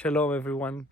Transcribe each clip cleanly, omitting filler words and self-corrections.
Shalom everyone.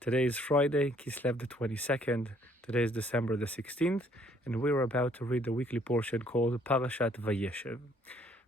Today is Friday, Kislev the 22nd. Today is December the 16th, and we're about to read the weekly portion called Parashat VAYESHEV.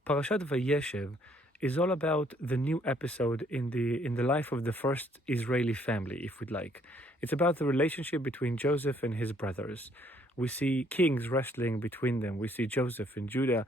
Parashat VAYESHEV is all about the new episode in the life of the first Israeli family, if we'd like. It's about the relationship between Joseph and his brothers. We see kings wrestling between them. We see Joseph and Judah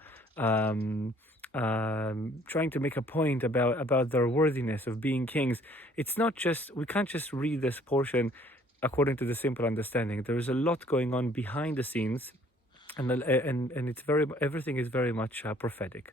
trying to make a point about their worthiness of being kings. It's not just, we can't just read this portion according to the simple understanding. There is a lot going on behind the scenes, and it's everything is very much prophetic.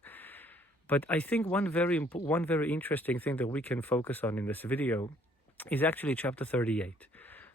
But I think one very interesting thing that we can focus on in this video is actually chapter 38.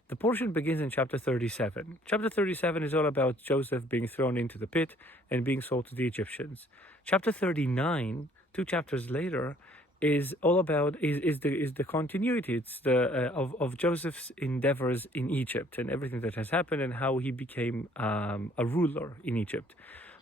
The portion begins in chapter 37. Chapter 37 is all about Joseph being thrown into the pit and being sold to the Egyptians. Chapter 39, 2 chapters later, is all about the continuity. It's of Joseph's endeavors in Egypt and everything that has happened and how he became a ruler in Egypt.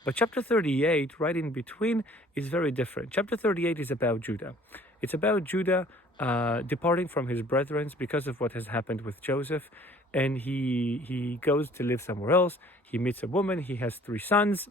But chapter 38, right in between, is very different. Chapter 38 is about Judah. It's about Judah departing from his brethren because of what has happened with Joseph, and he goes to live somewhere else. He meets a woman. He has 3 sons,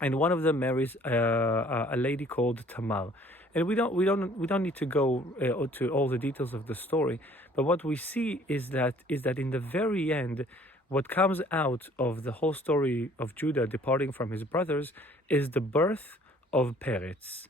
and one of them marries a lady called Tamar. And we don't need to go to all the details of the story, but what we see is that in the very end, what comes out of the whole story of Judah departing from his brothers is the birth of Peretz.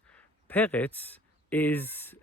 Peretz is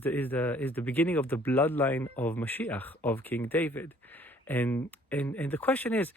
the beginning of the bloodline of Mashiach, of King David, and the question is,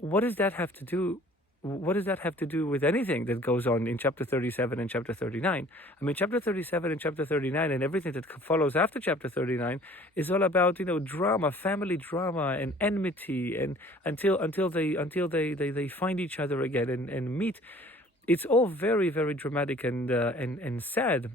what does that have to do? What does that have to do with anything that goes on in chapter 37 and chapter 39? I mean, chapter 37 and chapter 39 and everything that follows after chapter 39 is all about, drama, family drama and enmity, and until they find each other again and meet. It's all very, very dramatic and sad,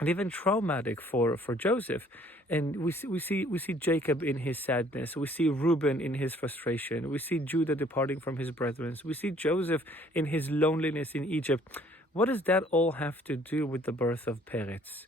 and even traumatic for Joseph. And we see Jacob in his sadness. We see Reuben in his frustration. We see Judah departing from his brethren. We see Joseph in his loneliness in Egypt. What does that all have to do with the birth of Peretz?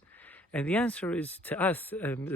And the answer is, to us,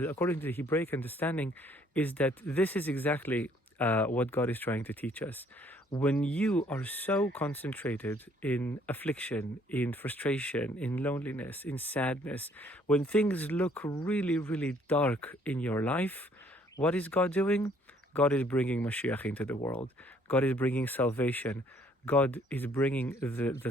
according to the Hebraic understanding, is that this is exactly what God is trying to teach us. When you are so concentrated in affliction, in frustration, in loneliness, in sadness, when things look really, really dark in your life, what is God doing? God is bringing Mashiach into the world. God is bringing salvation. God is bringing the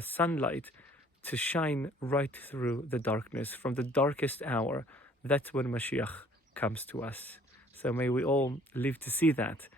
sunlight to shine right through the darkness. From the darkest hour, that's when Mashiach comes to us. So may we all live to see that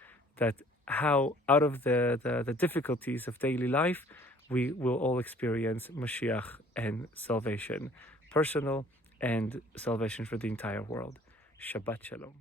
how out of the difficulties of daily life, we will all experience Mashiach and salvation, personal and salvation for the entire world. Shabbat Shalom.